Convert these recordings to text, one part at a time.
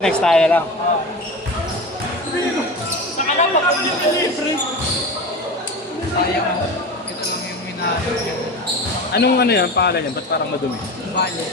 Next tayo lang. Saka na, pag-delivery. Sayang ah. Ito lang yung hinahanap niya. Anong ano yan? Pangalan yan? Ba't parang madumi? Balo.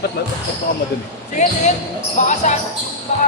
Ba't baka madumi? Sige. Baka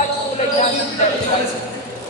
yung kulay niya.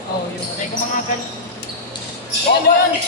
Oo, yun. May kumangagal. Oo ba yan?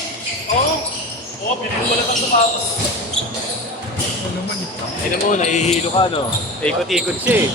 Oo, pinili mo lang ang sapatos. Ano naman eh. Ayun mo, nahihilo ka no? Ikot-ikot siya eh.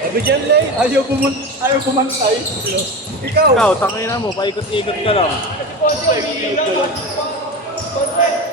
Sabi dyan, Lay, ayaw pumantay. Ikaw. Ikaw, tangina mo, paikot-ikot ka lang.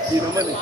Hindi naman eh.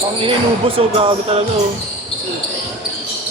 Pang inubos o gago talaga oh.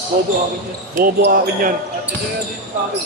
Bobo akin yan. Bobo akin yan. At ito na din sa akin.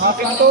Akin to.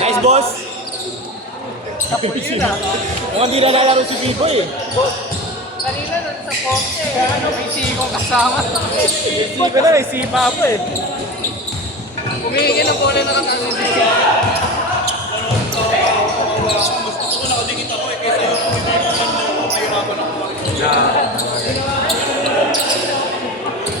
Nice boss! Mukhang di na lalaro si Biboy eh. Kanina nun sa poste. May sikong kasama. Sipa na eh, sipa po eh. Humihingi ng bola na kami si Siko. Gusto ko nakadikit ako eh. Kaysa yung hindi ko mahirapan ako.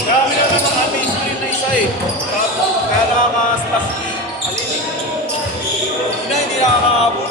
Marami na naman may screen na isa eh. Kaya nakaka-slash ni Alin eh. Hindi nakaka-abot.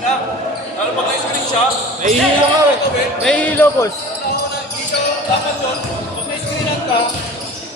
Na, lalo pag na-screen siya. Nahihilo ka eh. Nahihilo boss. Hindi siya dapat doon. Pag na-screenan ka,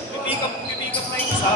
pipick up na yung isa.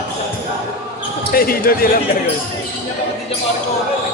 Nahihilo nilang gagawin. Hindi niya ma-recover eh.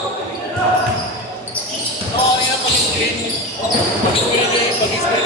Oo, kaya pag-screen. Pag-screen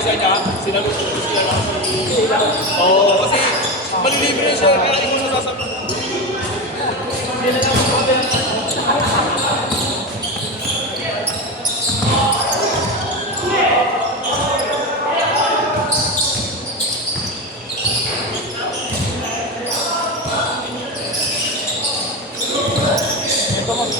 isa niya, sinalot ko sila lang. Oo, kasi malilibre siya. Kaya hindi mo nasasabi.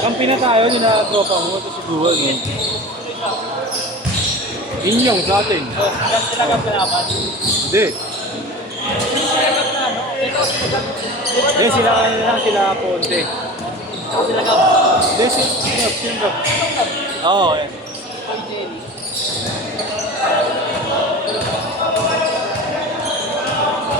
Kampi na tayo, yun na tropa mo, ito siguro no? Inyong sa atin. Yan sila kang pinapan. Hindi. Hindi, sila Ponte. Sila kang Hindi, sino. Oo, eh.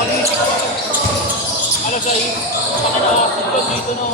pag-isip ko. Ano sa iyo? Baka na-acid doon dito no.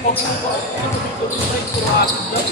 Pag-isip dito puro acid doon.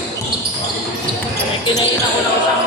May kinain ako ng isang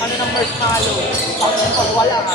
ano ng marshmallow. Pag wala ka.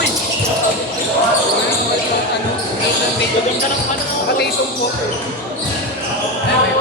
Uy! Gaganda ng ano. Nakataysong photo.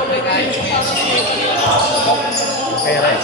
May kain. Kaya rin.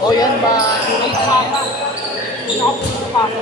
O yan ba? May papa. Nakapunta pa ako.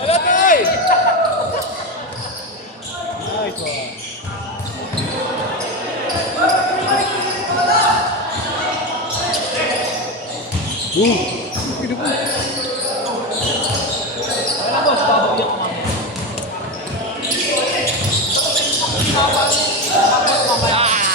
Wala tayo! Nice one.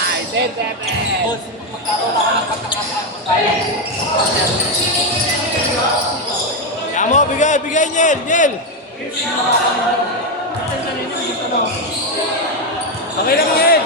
Ay, Bebe! Boss, magkaroon ako ng pagkakataon kaya. Kaya mo, bigay, Niel! Okay lang, Niel!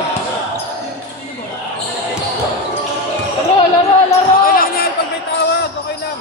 Laro! Okay lang, Niel, pag may tawag, okay lang.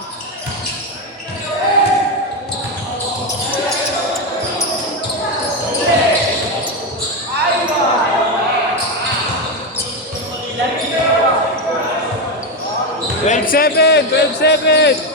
12-7! 12-7!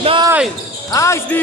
Nine! Nice, D!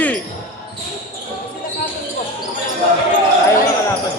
Ayaw na kalaban.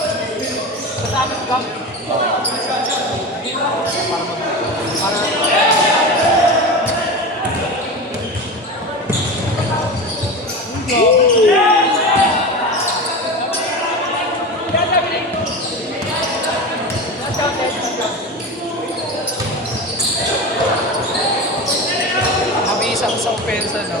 Mabisa ko sa opensa, no?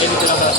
Ganito lang ba?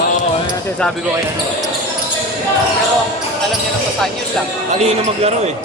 Oo, ano sabi ko kaya. Pero alam niya lang sa yun lang. Talino maglaro eh.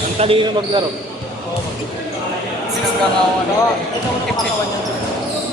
Ang talino maglaro. Sinanggangawan ako. Ito ang tip-tipan niya.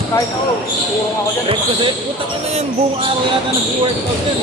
Kahit ako, turong ako dyan. Red kasi, puta ka na yan, buong araw yata nag-workout din.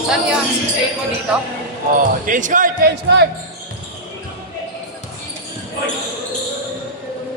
Saan yung 6-8 mo dito? Oh, change card! Change card!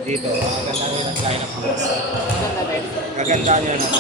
Dito, gaganda nyo ng line up. Ganda din. Gaganda nyo ng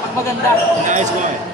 Pag maganda. nice one.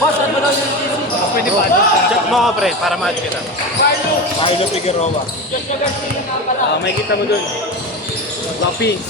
Boss, ano ba daw yung DC? Pwede ba? Check mo ka pre, para match kita. Marlo Figueroa. May kita mo dun. Guapings.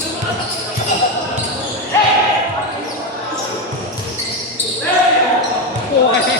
Okay.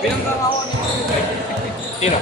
Binanggangawan niya. Sino?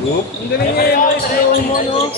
Whoop. Ang galing niya yun. Slow mo, no?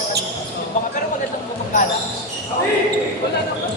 Baka pero magandang bumagkala. Wala naman.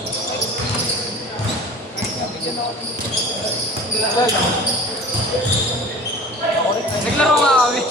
Naglaro nga kami.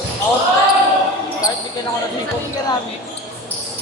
Kahit bigyan ako ng siko. Sa namin.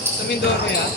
Sa Mindoro yan.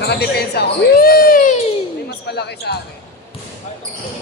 Nakadepensa ako. May mas malaki sa akin.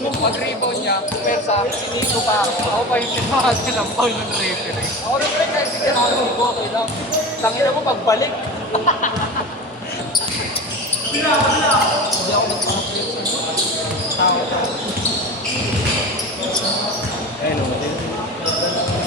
Pag-rebound niya, pwersa, siniko pa ako. Ako pa yung pinakati ng foul ng referee. Ako rin kahit bigyan ako ng siko, okay lang. Tangina mo pagbalik. Hindi ako nagpapwersa. Tao. Ayun, no?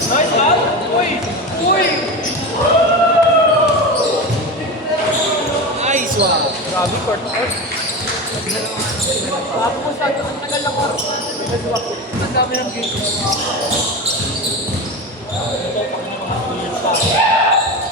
Nice, man! Uy! Uy! Nice one. Grabe, court. Sabi ko sa akin, ang tagal lang ako. Ang dami ng game.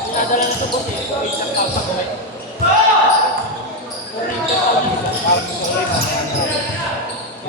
Pinadala na ito, boss eh. Wait lang tao sa buhay.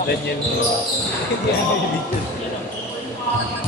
Daniel.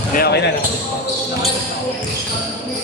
Kaya okay na.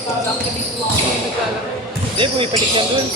Ang ibig mo ako naglalaro. Hindi, pumipalik yan dun.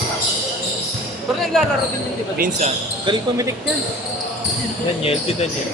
Pero naglalaro din yun, di ba? Minsan. Galing pumilik yan. Daniel, si Daniel.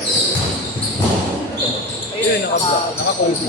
Ayun, naka-block. Naka-cozy.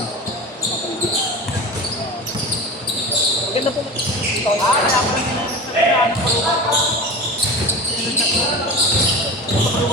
Maganda po. Kaya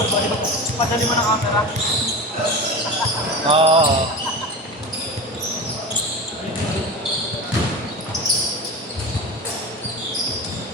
pa rin. Padali mo ng camera. Oo.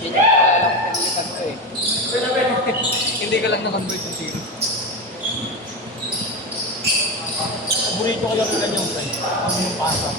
Yan yung pinalitan ko eh. Hindi ka lang na-convert yung zero. Paborito ko lang ulan yung friend. Ang yung pasa.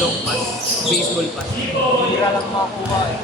Long pass. Baseball pass. Mahira lang makakuha eh.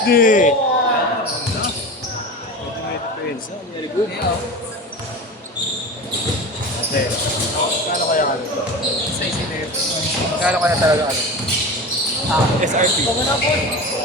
Wednesday! Wednesday, very good. Okay. Kano kaya ano? Kano kaya talaga ano? SRP. Kung na po,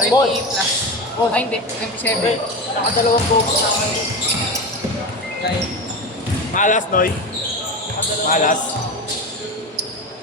20 plus. Oh, ay hindi, 27. Nakadalawang box na kami. Malas, Noy. Malas.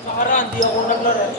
Nakaraan, di ako naglaro.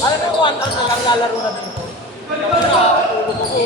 Alam mo kung ano na lang lalaro na dito? Nakatulog ako.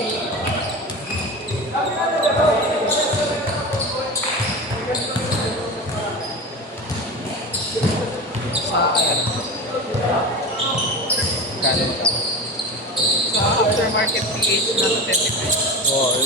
Kano? Sa aftermarket PH na sa 10 Oh,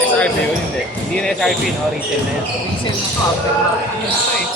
SRP yun, hindi. Hindi na SRP, no? Retail na yun. Resale na to, aftermarket yun ito eh.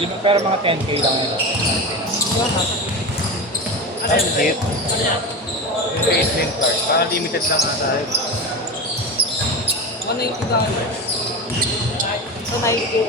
Hindi, pero mga 10K lang yun. Ay, legit. Yung face link card. Parang limited lang nga tayo. $190. Sa Nike.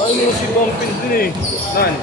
Ay, mo si Bumpin din eh. Nan?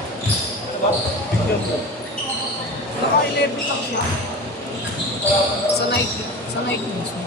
Bigyan mo. Naka-11 lang siya. Sa Nike. Sa Nike mismo.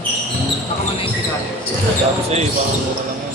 Naka $190. Sabi sa'yo, parang mura lang yun.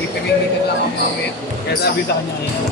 Limited lang ang mamaya. Kaya sabi sa kanya ngayon.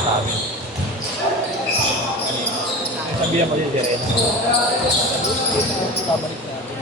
Sabi. Sabihan mo siya, Jeren. Pabalik natin.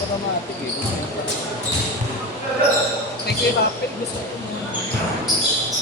Automatic eh. Nag-rapid gusto ko muna.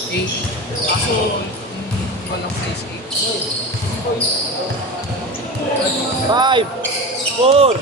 8. Kaso, walang size 8. 5, 4.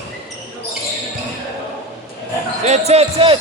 Set.